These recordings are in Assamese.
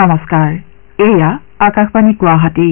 নমস্কাৰ এয়া আকাশবাণী গুৱাহাটী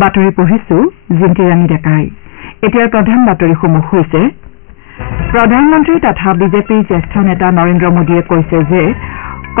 বাতৰি পঢ়িছো জিন্তিৰাণী ডেকাই এতিয়াৰ প্ৰধান বাতৰিসমূহ হৈছে প্ৰধানমন্ত্ৰী তথা বিজেপিৰ জ্যেষ্ঠ নেতা নৰেন্দ্ৰ মোদীয়ে কৈছে যে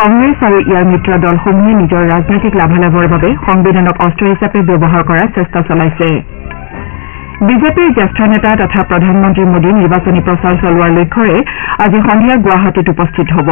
কংগ্ৰেছ আৰু ইয়াৰ মিত্ৰ দলসমূহে নিজৰ ৰাজনৈতিক লাভালাভৰ বাবে সংবিধানক অস্ত্ৰ হিচাপে ব্যৱহাৰ কৰাৰ চেষ্টা চলাইছে বিজেপিৰ জ্যেষ্ঠ নেতা তথা প্ৰধানমন্ত্ৰী মোদী নিৰ্বাচনী প্ৰচাৰ চলোৱাৰ লক্ষ্যৰে আজি সন্ধিয়া গুৱাহাটীত উপস্থিত হ'ব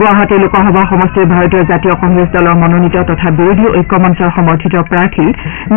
গুৱাহাটী লোকসভা সমষ্টিৰ ভাৰতীয় জাতীয় কংগ্ৰেছ দলৰ মনোনীত তথা বিৰোধী ঐক্যমঞ্চৰ সমৰ্থিত প্ৰাৰ্থী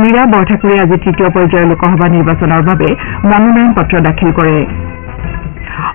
মীৰা বৰঠাকুৰে আজি তৃতীয় পৰ্যায়ৰ লোকসভা নিৰ্বাচনৰ বাবে মনোনয়ন পত্ৰ দাখিল কৰে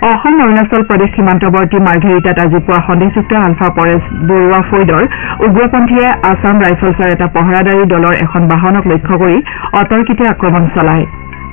অসম অৰুণাচল প্ৰদেশ সীমান্তৱৰ্তী মাৰ্ঘেৰিটাত আজি পুৱা সন্দেহযুক্ত আলফা পৰেশ বৰুৱা ফৈদৰ উগ্ৰপন্থীয়ে আছাম ৰাইফলছৰ এটা পহৰাদাৰী দলৰ এখন বাহনক লক্ষ্য কৰি অতৰ্কিতে আক্ৰমণ চলায়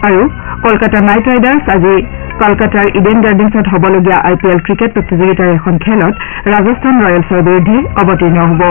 আৰু কলকাতা নাইট ৰাইডাৰ্ছ আজি কলকাতাৰ ইডেন গাৰ্ডেন্সত হ'বলগীয়া IPL ক্ৰিকেট প্ৰতিযোগিতাৰ এখন খেলত ৰাজস্থান ৰয়েলছৰ বিৰুদ্ধে অৱতীৰ্ণ হ'ব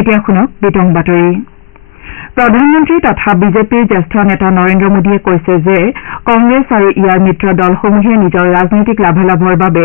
এতিয়া শুনক বিতং বাতৰি প্ৰধানমন্ত্ৰী তথা বিজেপিৰ জ্যেষ্ঠ নেতা নৰেন্দ্ৰ মোদীয়ে কৈছে যে কংগ্ৰেছ আৰু ইয়াৰ মিত্ৰ দলসমূহে নিজৰ ৰাজনৈতিক লাভালাভৰ বাবে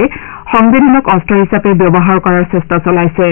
সংবিধানক অস্ত্ৰ হিচাপে ব্যৱহাৰ কৰাৰ চেষ্টা চলাইছে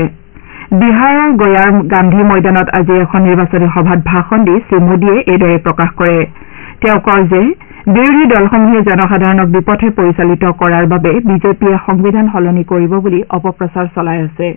বিহাৰৰ গয়াৰ গান্ধী ময়দানত আজি এখন নিৰ্বাচনী সভাত ভাষণ দি শ্ৰীমোদীয়ে এইদৰে প্ৰকাশ কৰে তেওঁ কয় যে বিৰোধী দলসমূহে জনসাধাৰণক বিপথে পৰিচালিত কৰাৰ বাবে বিজেপিয়ে সংবিধান সলনি কৰিব বুলি অপপ্ৰচাৰ চলাই আছে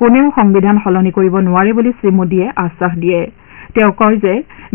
কোনেও সংবিধান সলনি কৰিব নোৱাৰে বুলি শ্ৰীমোদীয়ে আশ্বাস দিয়ে তেওঁ কয় যে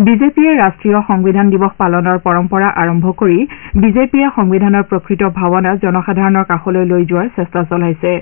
বিজেপিয়ে ৰাষ্ট্ৰীয় সংবিধান দিৱস পালনৰ পৰম্পৰা আৰম্ভ কৰি বিজেপিয়ে সংবিধানৰ প্ৰকৃত ভাৱনা জনসাধাৰণৰ কাষলৈ লৈ যোৱাৰ চেষ্টা চলাইছে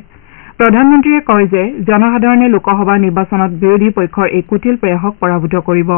প্ৰধানমন্ত্ৰীয়ে কয় যে জনসাধাৰণে লোকসভা নিৰ্বাচনত বিৰোধী পক্ষৰ এই কুটিল প্ৰয়াসক পৰাভূত কৰিব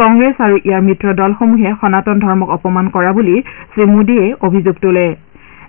কংগ্ৰেছ আৰু ইয়াৰ মিত্ৰ দলসমূহে সনাতন ধৰ্মক অপমান কৰা বুলি শ্ৰীমোদীয়ে অভিযোগ তোলে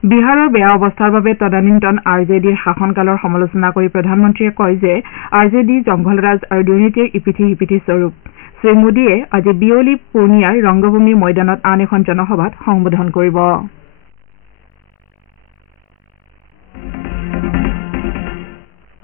বিহাৰৰ বেয়া অৱস্থাৰ বাবে তদানীন্তন RJDৰ শাসনকালৰ সমালোচনা কৰি প্ৰধানমন্ত্ৰীয়ে কয় যে RJD জংঘলৰাজ আৰু দুৰ্নীতিৰ ইপিঠি সিপিঠি স্বৰূপ শ্ৰীমোদীয়ে আজি বিয়লি পূৰ্ণিয়াৰ ৰংগভূমি ময়দানত আন এখন জনসভাত সম্বোধন কৰিব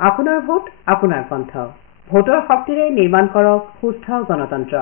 আপোনাৰ ভোট আপোনাৰ কণ্ঠ ভোটৰ শক্তিৰে নিৰ্মাণ কৰক সুস্থ গণতন্ত্ৰ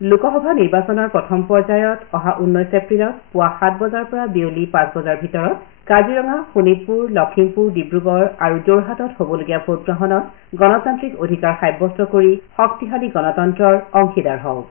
লোকসভা নিৰ্বাচনৰ প্ৰথম পৰ্যায়ত অহা 19 এপ্ৰিলত পুৱা 7 বজাৰ পৰা বিয়লি 5 বজাৰ ভিতৰত কাজিৰঙা শোণিতপুৰ লখিমপুৰ ডিব্ৰুগড় আৰু যোৰহাটত হ'বলগীয়া ভোটগ্ৰহণত গণতান্ত্ৰিক অধিকাৰ সাব্যস্ত কৰি শক্তিশালী গণতন্ত্ৰৰ অংশীদাৰ হওক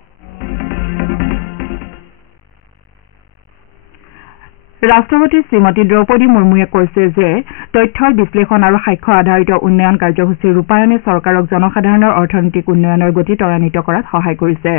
ৰাষ্ট্ৰপতি শ্ৰীমতী দ্ৰৌপদী মুৰ্মুৱে কৈছে যে তথ্যৰ বিশ্লেষণ আৰু সাক্ষ্য আধাৰিত উন্নয়ন কাৰ্যসূচীৰ ৰূপায়ণে চৰকাৰক জনসাধাৰণৰ অৰ্থনৈতিক উন্নয়নৰ গতি ত্বৰান্বিত কৰাত সহায় কৰিছে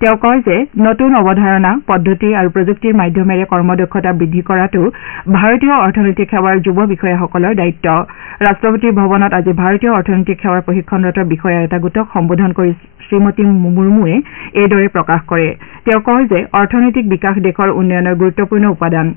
তেওঁ কয় যে নতুন অৱধাৰণা পদ্ধতি আৰু প্ৰযুক্তিৰ মাধ্যমেৰে কৰ্মদক্ষতা বৃদ্ধি কৰাটো ভাৰতীয় অৰ্থনৈতিক সেৱাৰ যুৱ বিষয়াসকলৰ দায়িত্ব ৰাষ্ট্ৰপতি ভৱনত আজি ভাৰতীয় অৰ্থনৈতিক সেৱাৰ প্ৰশিক্ষণৰত বিষয়া এটা গোটক সম্বোধন কৰি শ্ৰীমতী মুৰ্মুৱে এইদৰে প্ৰকাশ কৰে তেওঁ কয় যে অৰ্থনৈতিক বিকাশ দেশৰ উন্নয়নৰ গুৰুত্বপূৰ্ণ উপাদান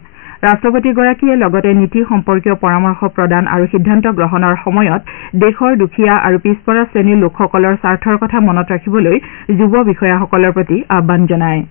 ৰাষ্ট্ৰপতিগৰাকীয়ে লগতে নীতি সম্পৰ্কীয় পৰামৰ্শ প্ৰদান আৰু সিদ্ধান্ত গ্ৰহণৰ সময়ত দেশৰ দুখীয়া আৰু পিছপৰা শ্ৰেণীৰ লোকসকলৰ স্বাৰ্থৰ কথা মনত ৰাখিবলৈ যুৱ বিষয়াসকলৰ প্ৰতি আহ্বান জনায়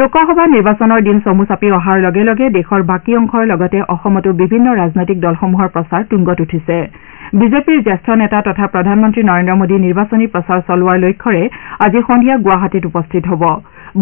লোকসভা নিৰ্বাচনৰ দিন চমু চাপি অহাৰ লগে লগে দেশৰ বাকী অংশৰ লগতে অসমতো বিভিন্ন ৰাজনৈতিক দলসমূহৰ প্ৰচাৰ তুংগত উঠিছে বিজেপিৰ জ্যেষ্ঠ নেতা তথা প্ৰধানমন্ত্ৰী নৰেন্দ্ৰ মোদী নিৰ্বাচনী প্ৰচাৰ চলোৱাৰ লক্ষ্যৰে আজি সন্ধিয়া গুৱাহাটীত উপস্থিত হ'ব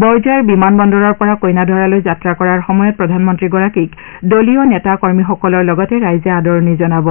বৰঝাৰ বিমান বন্দৰৰ পৰা কইনাধৰালৈ যাত্ৰা কৰাৰ সময়ত প্ৰধানমন্ত্ৰীগৰাকীক দলীয় নেতা কৰ্মীসকলৰ লগতে ৰাইজে আদৰণি জনাব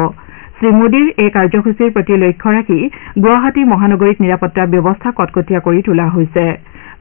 শ্ৰীমোদীৰ এই কাৰ্যসূচীৰ প্ৰতি লক্ষ্য ৰাখি গুৱাহাটী মহানগৰীত নিৰাপত্তা ব্যৱস্থা কটকটীয়া কৰি তোলা হৈছে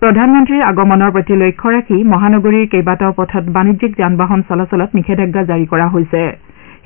প্ৰধানমন্ত্ৰীৰ আগমনৰ প্ৰতি লক্ষ্য ৰাখি মহানগৰীৰ কেইবাটাও পথত বাণিজ্যিক যান বাহন চলাচলত নিষেধাজ্ঞা জাৰি কৰা হৈছে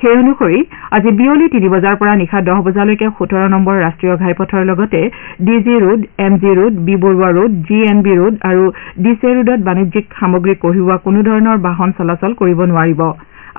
সেই অনুসৰি আজি বিয়লি 3 বজাৰ পৰা নিশা 10 বজালৈকে 17 নম্বৰ ৰাষ্ট্ৰীয় ঘাইপথৰ লগতে DG road MG road B Barua road GNB road আৰু DC ৰোডত বাণিজ্যিক সামগ্ৰী কঢ়িওৱা কোনো ধৰণৰ বাহন চলাচল কৰিব নোৱাৰিব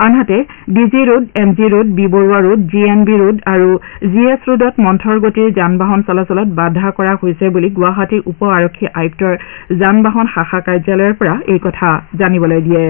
আনহাতে DG road MG road B Barua road GNB road আৰু GS ৰোডত মন্থৰ গতিৰ যান বাহন চলাচলত বাধা কৰা হৈছে বুলি গুৱাহাটী উপ আৰক্ষী আয়ুক্তৰ যান বাহন শাখা কাৰ্যালয়ৰ পৰা এই কথা জানিবলৈ দিয়ে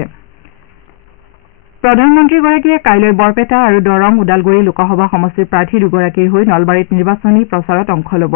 প্ৰধানমন্ত্ৰীগৰাকীয়ে কাইলৈ বৰপেটা আৰু দৰং ওদালগুৰি লোকসভা সমষ্টিৰ প্ৰাৰ্থী দুগৰাকীৰ হৈ নলবাৰীত নিৰ্বাচনী প্ৰচাৰত অংশ ল'ব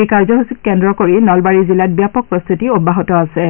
এই কাৰ্যসূচীক কেন্দ্ৰ কৰি নলবাৰী জিলাত ব্যাপক প্ৰস্তুতি অব্যাহত আছে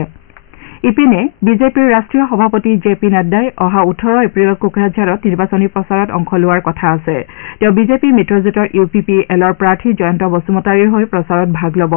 ইপিনে বিজেপিৰ ৰাষ্ট্ৰীয় সভাপতি জে.পি. নাড্ডাই অহা 18 এপ্ৰিলত কোকৰাঝাৰত নিৰ্বাচনী প্ৰচাৰত অংশ লোৱাৰ কথা আছে। তেওঁ বিজেপি মিত্ৰজোঁটৰ UPPL-ৰ প্ৰাৰ্থী জয়ন্ত বসুমতাৰীৰ হৈ প্ৰচাৰত ভাগ ল'ব।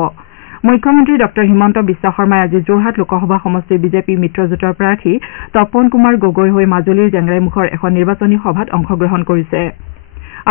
মুখ্যমন্ত্ৰী ডঃ হিমন্ত বিশ্ব শৰ্মাই আজি যোৰহাট লোকসভা সমষ্টিৰ বিজেপি মিত্ৰজোঁটৰ প্ৰাৰ্থী তপন কুমাৰ গগৈৰ হৈ মাজুলীৰ জেংৰাইমুখৰ এখন নিৰ্বাচনী সভাত অংশগ্ৰহণ কৰিছে।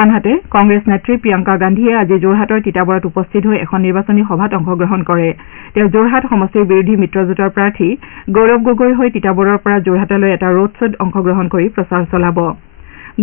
আনহাতে কংগ্ৰেছ নেত্ৰী প্ৰিয়ংকা গান্ধীয়ে আজি যোৰহাটৰ তিতাবৰত উপস্থিত হৈ এখন নিৰ্বাচনী সভাত অংশগ্ৰহণ কৰে। তেওঁ যোৰহাট সমষ্টিৰ বিৰোধী মিত্ৰজোঁটৰ প্ৰাৰ্থী গৌৰৱ গগৈৰ হৈ তিতাবৰৰ পৰা যোৰহাটলৈ এটা ৰোড শ্বত অংশগ্ৰহণ কৰি প্ৰচাৰ চলাব।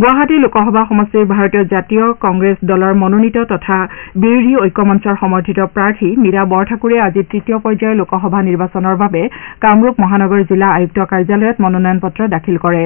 গুৱাহাটী লোকসভা সমষ্টিৰ ভাৰতীয় জাতীয় কংগ্ৰেছ দলৰ মনোনীত তথা বিৰোধী ঐক্যমঞ্চৰ সমৰ্থিত প্ৰাৰ্থী মীৰা বৰঠাকুৰে আজি তৃতীয় পৰ্যায়ৰ লোকসভা নিৰ্বাচনৰ বাবে কামৰূপ মহানগৰ জিলা আয়ুক্ত কাৰ্যালয়ত মনোনয়ন পত্ৰ দাখিল কৰে।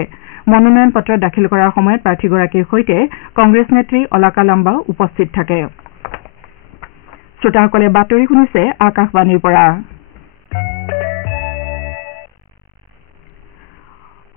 মনোনয়ন পত্ৰ দাখিল কৰাৰ সময়ত প্ৰাৰ্থীগৰাকীৰ সৈতে কংগ্ৰেছ নেত্ৰী অলকা লাম্বাও উপস্থিত থাকে। শ্ৰোতাসকলে বাতৰি শুনিছে আকাশবাণীৰ পৰা।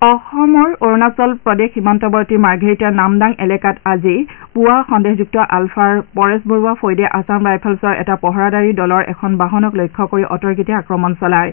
অসমৰ অৰুণাচল প্ৰদেশ সীমান্তৱৰ্তী মাৰ্ঘেৰিটাৰ নামদাং এলেকাত আজি পুৱা সন্দেহযুক্ত আলফাৰ পৰেশ বৰুৱা ফৈদে আছাম ৰাইফলছৰ এটা পহৰাদাৰী দলৰ এখন বাহনক লক্ষ্য কৰি অতৰ্কিতে আক্ৰমণ চলায়।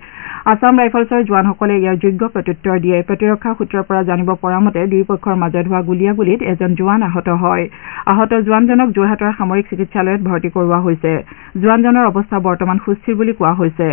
আছাম ৰাইফলছৰ জোৱানসকলে ইয়াৰ যোগ্য প্ৰত্যুত্তৰ দিয়ে। প্ৰতিৰক্ষা সূত্ৰৰ পৰা জানিব পৰা মতে দুয়োপক্ষৰ মাজত হোৱা গুলীয়াগুলীত এজন জোৱান আহত হয়। আহত জোৱানজনক যোৰহাটৰ সামৰিক চিকিৎসালয়ত ভৰ্তি কৰোৱা হৈছে। জোৱানজনৰ অৱস্থা বৰ্তমান সুস্থিৰ বুলি কোৱা হৈছে।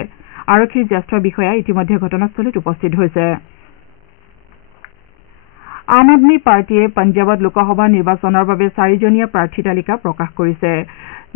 আৰক্ষীৰ জ্যেষ্ঠ বিষয়া ইতিমধ্যে ঘটনাস্থলীত উপস্থিত হৈছে। আম আদমী পাৰ্টীয়ে পঞ্জাৱত লোকসভা নিৰ্বাচনৰ বাবে 4জনীয়া প্ৰাৰ্থী তালিকা প্ৰকাশ কৰিছে।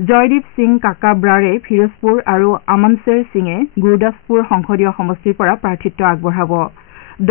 জয়দীপ সিং কাকাব্ৰাৰে ফিৰোজপুৰ আৰু আমনশ্বেৰ সিঙে গুৰদাসপুৰ সংসদীয় সমষ্টিৰ পৰা প্ৰাৰ্থিত্ব আগবঢ়াব।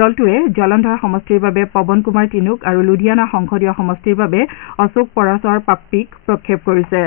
দলটোৱে জলন্ধৰ সমষ্টিৰ বাবে পৱন কুমাৰ তিনুক আৰু লুধিয়ানা সংসদীয় সমষ্টিৰ বাবে অশোক পৰাশৰ পাপ্পীক প্ৰক্ষেপ কৰিছে।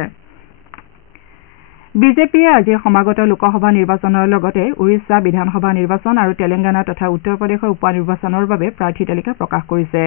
বিজেপিয়ে আজি সমাগত লোকসভা নিৰ্বাচনৰ লগতে উৰিষ্যা বিধানসভা নিৰ্বাচন আৰু তেলেংগানা তথা উত্তৰ প্ৰদেশৰ উপ নিৰ্বাচনৰ বাবে প্ৰাৰ্থী তালিকা প্ৰকাশ কৰিছে।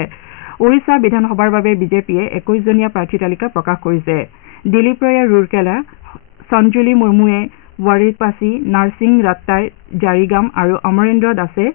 উৰিষ্যা বিধানসভাৰ বাবে বিজেপিয়ে 21জনীয়া প্ৰাৰ্থী তালিকা প্ৰকাশ কৰিছে। দিলীপ ৰয়ে ৰুৰকেলা, সঞ্জুলী মুৰ্মুৱে ৱাৰিপাছি, নাৰ্ছিং ৰাট্টাই জাৰিগাম আৰু অমৰেন্দ্ৰ দাসে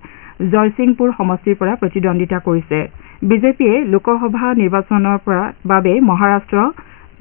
জয়সিংপুৰ সমষ্টিৰ পৰা প্ৰতিদ্বন্দ্বিতা কৰিছে। বিজেপিয়ে লোকসভা নিৰ্বাচনৰ বাবে মহাৰাষ্ট্ৰ,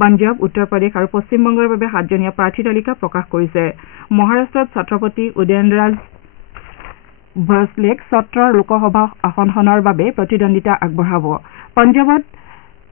পঞ্জাৱ, উত্তৰ প্ৰদেশ আৰু পশ্চিমবংগৰ বাবে 7জনীয়া প্ৰাৰ্থী তালিকা প্ৰকাশ কৰিছে। মহাৰাষ্ট্ৰত ছত্ৰপতি উদয়নৰাজ ভোছলেক ছত্ৰ লোকসভা আসনখনৰ বাবে প্ৰতিদ্বন্দ্বিতা আগবঢ়াব। পঞ্জাৱত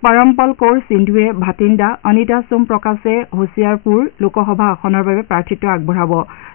পৰমপল কৌৰ সিন্ধুৱে ভাটিন্দা, অনিতা সোম প্ৰকাশে হোছিয়াৰপুৰ লোকসভা আসনৰ বাবে প্ৰাৰ্থিত্ব আগবঢ়াব।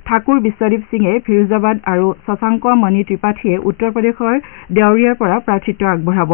ঠাকুৰ বিশ্বদীপ সিঙে ফিৰোজাবাদ আৰু শশাংক মণি ত্ৰিপাঠীয়ে উত্তৰ প্ৰদেশৰ দেওৰিয়াৰ পৰা প্ৰাৰ্থিত্ব আগবঢ়াব।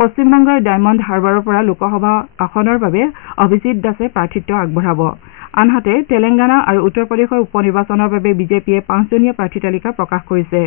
পশ্চিমবংগৰ ডায়মণ্ড হাৰ্বাৰৰ পৰা লোকসভা আসনৰ বাবে অভিজিৎ দাসে প্ৰাৰ্থিত্ব আগবঢ়াব। আনহাতে তেলেংগানা আৰু উত্তৰ প্ৰদেশৰ উপ নিৰ্বাচনৰ বাবে বিজেপিয়ে 5জনীয়া প্ৰাৰ্থী তালিকা প্ৰকাশ কৰিছে।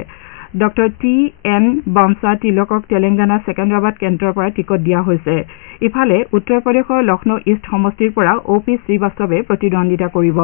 ডঃ টি.এন. বংশা তিলকক তেলেংগানা ছেকেন্দ্ৰাবাদ কেন্দ্ৰৰ পৰা টিকট দিয়া হৈছে। ইফালে উত্তৰ প্ৰদেশৰ লক্ষ্ণৌ ইষ্ট সমষ্টিৰ পৰা অ' পি শ্ৰীবাস্তৱে প্ৰতিদ্বন্দ্বিতা কৰিব।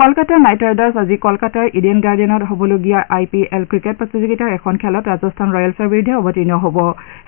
কলকাতা নাইট ৰাইডাৰ্ছ আজি কলকাতাৰ ইডেন গাৰ্ডেনত হ'বলগীয়া IPL ক্ৰিকেট প্ৰতিযোগিতাৰ এখন খেলত ৰাজস্থান ৰয়েলছৰ বিৰুদ্ধে অৱতীৰ্ণ হ'ব।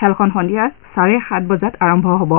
খেলখন সন্ধিয়া 7:30 বজাত আৰম্ভ হ'ব।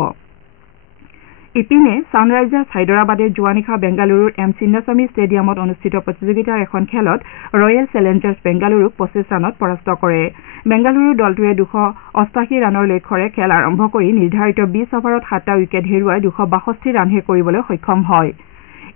ইপিনে ছানৰাইজাৰ্ছ হায়দৰাবাদে যোৱা নিশা বেংগালুৰুৰ এম চিন্নাস্বামী ষ্টেডিয়ামত অনুষ্ঠিত প্ৰতিযোগিতাৰ এখন খেলত ৰয়েল চেলেঞ্জাৰ্ছ বেংগালুৰুক 25 ৰানত পৰাস্ত কৰে। বেংগালুৰুৰ দলটোৱে 288 ৰানৰ লক্ষ্যৰে খেল আৰম্ভ কৰি নিৰ্ধাৰিত 20 অভাৰত 7টা উইকেট হেৰুৱাই 262 ৰানহে কৰিবলৈ সক্ষম হয়।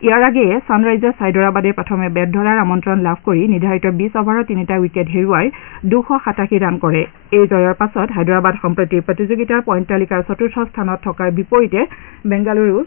ইয়াৰ আগেয়ে ছানৰাইজাৰ্ছ হায়দৰাবাদে প্ৰথমে বেট ধৰাৰ আমন্ত্ৰণ লাভ কৰি নিৰ্ধাৰিত 20 অভাৰত 3টা উইকেট হেৰুৱাই 287 ৰান কৰে। এই জয়ৰ পাছত হায়দৰাবাদ সম্প্ৰতি প্ৰতিযোগিতাৰ পইণ্ট তালিকাৰ 4ৰ্থ স্থানত থকাৰ বিপৰীতে বেংগালুৰু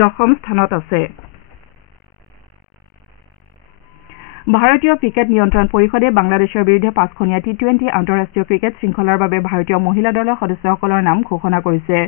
10ম স্থানত আছে। ভাৰতীয় ক্ৰিকেট নিয়ন্ত্ৰণ পৰিষদে বাংলাদেশৰ বিৰুদ্ধে 5খনীয়া টি-20 আন্তঃৰাষ্ট্ৰীয় ক্ৰিকেট শৃংখলাৰ বাবে ভাৰতীয় মহিলা দলৰ সদস্যসকলৰ নাম ঘোষণা কৰিছে।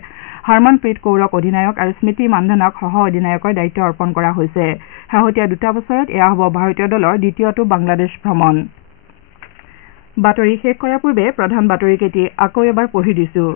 হৰমনপ্ৰীত কৌৰক অধিনায়ক আৰু স্মৃতি মান্ধনাক সহ অধিনায়কৰ দায়িত্ব অৰ্পণ কৰা হৈছে। শেহতীয়া 2টা বছৰত এয়া হ'ব ভাৰতীয় দলৰ দ্বিতীয়টো বাংলাদেশ ভ্ৰমণ। বাতৰি শেষ কৰাৰ পূৰ্বে প্ৰধান বাতৰিকেইটি আকৌ এবাৰ পঢ়ি দিছো।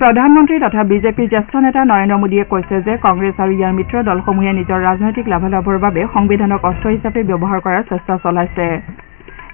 প্ৰধানমন্ত্ৰী তথা বিজেপিৰ জ্যেষ্ঠ নেতা নৰেন্দ্ৰ মোদীয়ে কৈছে যে কংগ্ৰেছ আৰু ইয়াৰ মিত্ৰ দলসমূহে নিজৰ ৰাজনৈতিক লাভালাভৰ বাবে সংবিধানক অস্ত্ৰ হিচাপে ব্যৱহাৰ কৰাৰ চেষ্টা চলাইছে।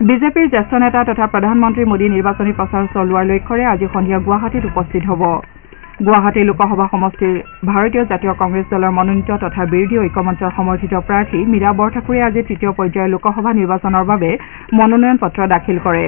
বিজেপিৰ জ্যেষ্ঠ নেতা তথা প্ৰধানমন্ত্ৰী মোদী নিৰ্বাচনী প্ৰচাৰ চলোৱাৰ লক্ষ্যৰে আজি সন্ধিয়া গুৱাহাটীত উপস্থিত হ'ব। গুৱাহাটী লোকসভা সমষ্টিৰ ভাৰতীয় জাতীয় কংগ্ৰেছ দলৰ মনোনীত তথা বিৰোধী ঐক্যমঞ্চৰ সমৰ্থিত প্ৰাৰ্থী মীৰা বৰঠাকুৰে আজি তৃতীয় পৰ্যায়ৰ লোকসভা নিৰ্বাচনৰ বাবে মনোনয়ন পত্ৰ দাখিল কৰে।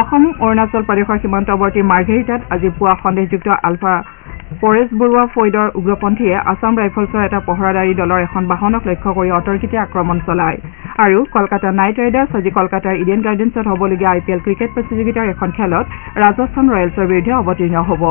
অসম অৰুণাচল প্ৰদেশৰ সীমান্তৱৰ্তী মাৰ্ঘেৰিটাত আজি পুৱা সন্দেহযুক্ত আলফা পৰেশ বৰুৱা ফৈদৰ উগ্ৰপন্থীয়ে আছাম ৰাইফলছৰ এটা পহৰাদাৰী দলৰ এখন বাহনক লক্ষ্য কৰি অতৰ্কিতে আক্ৰমণ চলায়। আৰু কলকাতা নাইট ৰাইডাৰ্ছ আজি কলকাতাৰ ইডেন গাৰ্ডেন্ছত হ'বলগীয়া IPL ক্ৰিকেট প্ৰতিযোগিতাৰ এখন খেলত ৰাজস্থান ৰয়েলছৰ বিৰুদ্ধে অৱতীৰ্ণ হ'ব।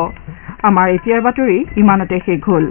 আমাৰ এতিয়াৰ বাতৰি ইমানতে শেষ হ'ল।